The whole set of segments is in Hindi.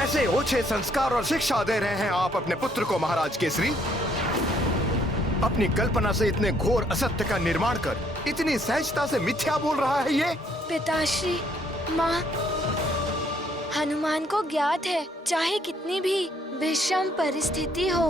कैसे ओछे संस्कार और शिक्षा दे रहे हैं आप अपने पुत्र को महाराज केसरी। अपनी कल्पना से इतने घोर असत्य का निर्माण कर इतनी सहजता से मिथ्या बोल रहा है ये। पिताश्री, माँ, हनुमान को ज्ञात है चाहे कितनी भी विषम परिस्थिति हो,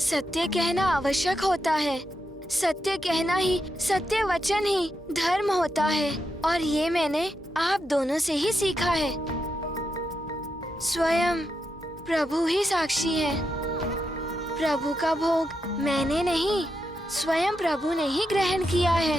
सत्य कहना आवश्यक होता है। सत्य कहना ही, सत्य वचन ही धर्म होता है और ये मैंने आप दोनों से ही सीखा है। स्वयं प्रभु ही साक्षी है। प्रभु का भोग मैंने नहीं, स्वयं प्रभु ने ही ग्रहण किया है।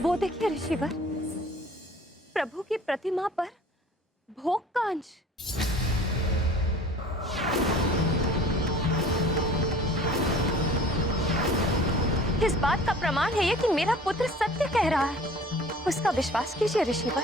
वो देखिए ऋषिवर, प्रभु की प्रतिमा पर भोग का अंश। इस बात का प्रमाण है ये कि मेरा पुत्र सत्य कह रहा है। उसका विश्वास कीजिए ऋषिवर।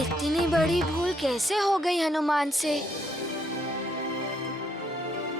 इतनी बड़ी भूल कैसे हो गई हनुमान से?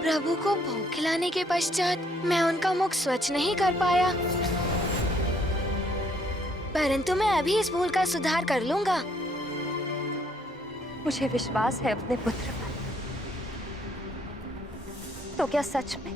प्रभु को भोग खिलाने के पश्चात मैं उनका मुख स्वच्छ नहीं कर पाया, परंतु मैं अभी इस भूल का सुधार कर लूंगा। मुझे विश्वास है अपने पुत्र पर। तो क्या सच में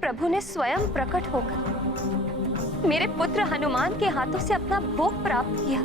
प्रभु ने स्वयं प्रकट होकर मेरे पुत्र हनुमान के हाथों से अपना भोग प्राप्त किया?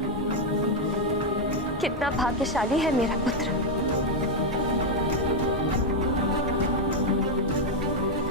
कितना भाग्यशाली है मेरा पुत्र।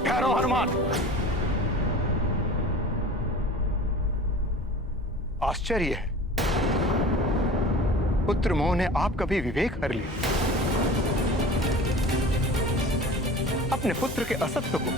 ठहरो हनुमान। आश्चर्य है, पुत्र मोह ने आपका भी विवेक हर लिया। अपने पुत्र के असत्य को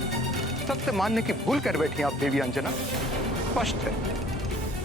सत्य मानने की भूल कर बैठी आप देवी अंजना। स्पष्ट है,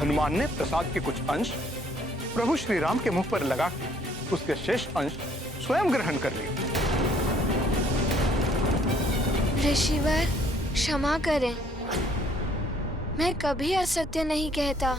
हनुमान ने प्रसाद के कुछ अंश प्रभु श्री राम के मुख पर लगा के उसके शेष अंश स्वयं ग्रहण कर लिए। ऋषिवर, क्षमा करें, मैं कभी असत्य नहीं कहता।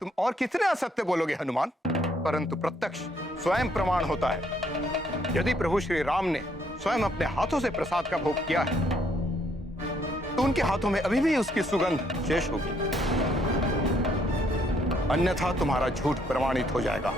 तुम और कितने असत्य बोलोगे हनुमान? परंतु प्रत्यक्ष स्वयं प्रमाण होता है। यदि प्रभु श्री राम ने स्वयं अपने हाथों से प्रसाद का भोग किया है तो उनके हाथों में अभी भी उसकी सुगंध शेष होगी, अन्यथा तुम्हारा झूठ प्रमाणित हो जाएगा।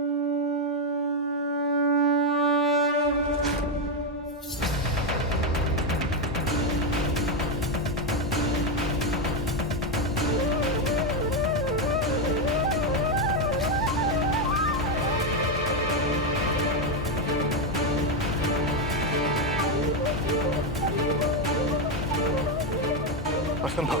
असंभव,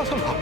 असंभव,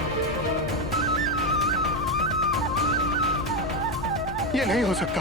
ये नहीं हो सकता।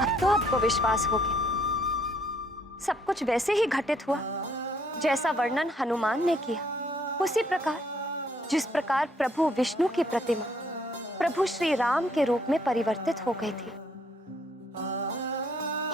अब तो आपको विश्वास हो गया। सब कुछ वैसे ही घटित हुआ जैसा वर्णन हनुमान ने किया। उसी प्रकार जिस प्रकार प्रभु विष्णु की प्रतिमा प्रभु श्री राम के रूप में परिवर्तित हो गई थी।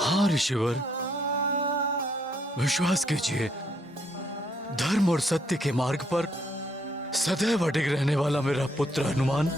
हाँ ऋषिवर, विश्वास कीजिए, धर्म और सत्य के मार्ग पर सदैव अडिग रहने वाला मेरा पुत्र हनुमान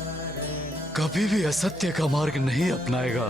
कभी भी असत्य का मार्ग नहीं अपनाएगा।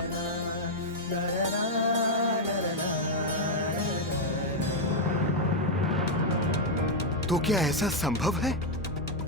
तो क्या ऐसा संभव है?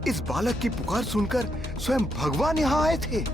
इस बालक की पुकार सुनकर स्वयं भगवान यहाँ आए थे।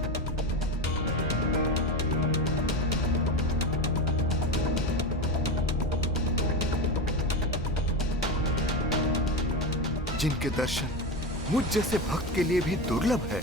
जिनके दर्शन मुझ जैसे भक्त के लिए भी दुर्लभ है,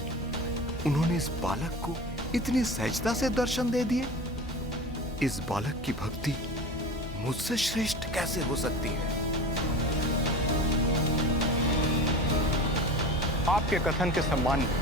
उन्होंने इस बालक को इतनी सहजता से दर्शन दे दिए। इस बालक की भक्ति मुझसे श्रेष्ठ कैसे हो सकती है? आपके कथन के सम्मान में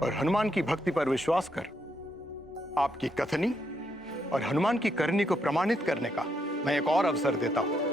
और हनुमान की भक्ति पर विश्वास कर आपकी कथनी और हनुमान की करनी को प्रमाणित करने का मैं एक और अवसर देता हूं।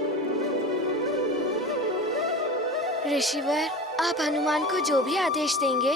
ऋषिवर, आप हनुमान को जो भी आदेश देंगे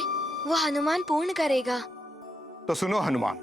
वो हनुमान पूर्ण करेगा। तो सुनो हनुमान,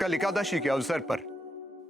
कल एकादशी के अवसर पर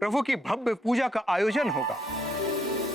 प्रभु की भव्य पूजा का आयोजन होगा।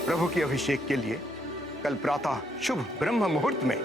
प्रभु के अभिषेक के लिए कल प्रातः शुभ ब्रह्म मुहूर्त में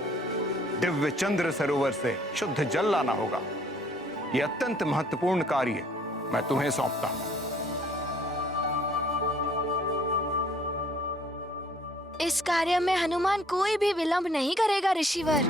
दिव्य चंद्र सरोवर से शुद्ध जल लाना होगा। यह अत्यंत महत्वपूर्ण कार्य मैं तुम्हें सौंपता हूं। इस कार्य में हनुमान कोई भी विलंब नहीं करेगा ऋषिवर।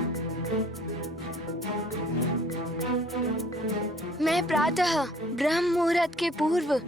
मैं प्रातः ब्रह्म मुहूर्त के पूर्व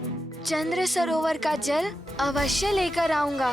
चंद्र सरोवर का जल अवश्य लेकर आऊंगा।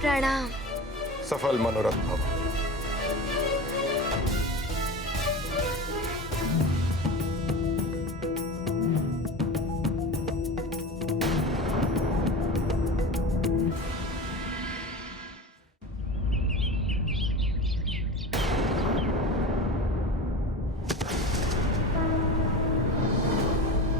प्रणाम। सफल मनोरथ भव।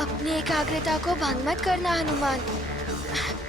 अपनी एकाग्रता को भंग मत करना हनुमान।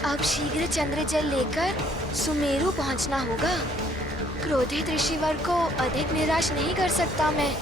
अब शीघ्र चंद्र जल लेकर सुमेरु पहुंचना होगा। क्रोधित ऋषिवर को अधिक निराश नहीं कर सकता मैं।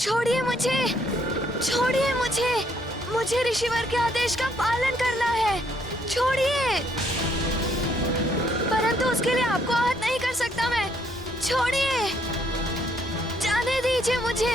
छोड़िए मुझे, छोड़िए मुझे। मुझे ऋषिवर के आदेश का पालन करना है। छोड़िए। परंतु उसके लिए आपको आहत नहीं कर सकता मैं। छोड़िए, जाने दीजिए मुझे।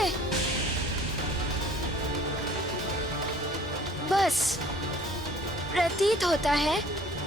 बस प्रतीत होता है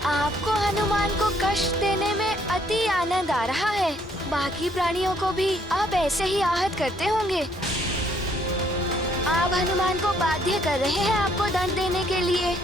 आपको हनुमान को कष्ट देने में अति आनंद आ रहा है। बाकी प्राणियों को भी आप ऐसे ही आहत करते होंगे। आप हनुमान को बाध्य कर रहे हैं आपको दंड देने के लिए।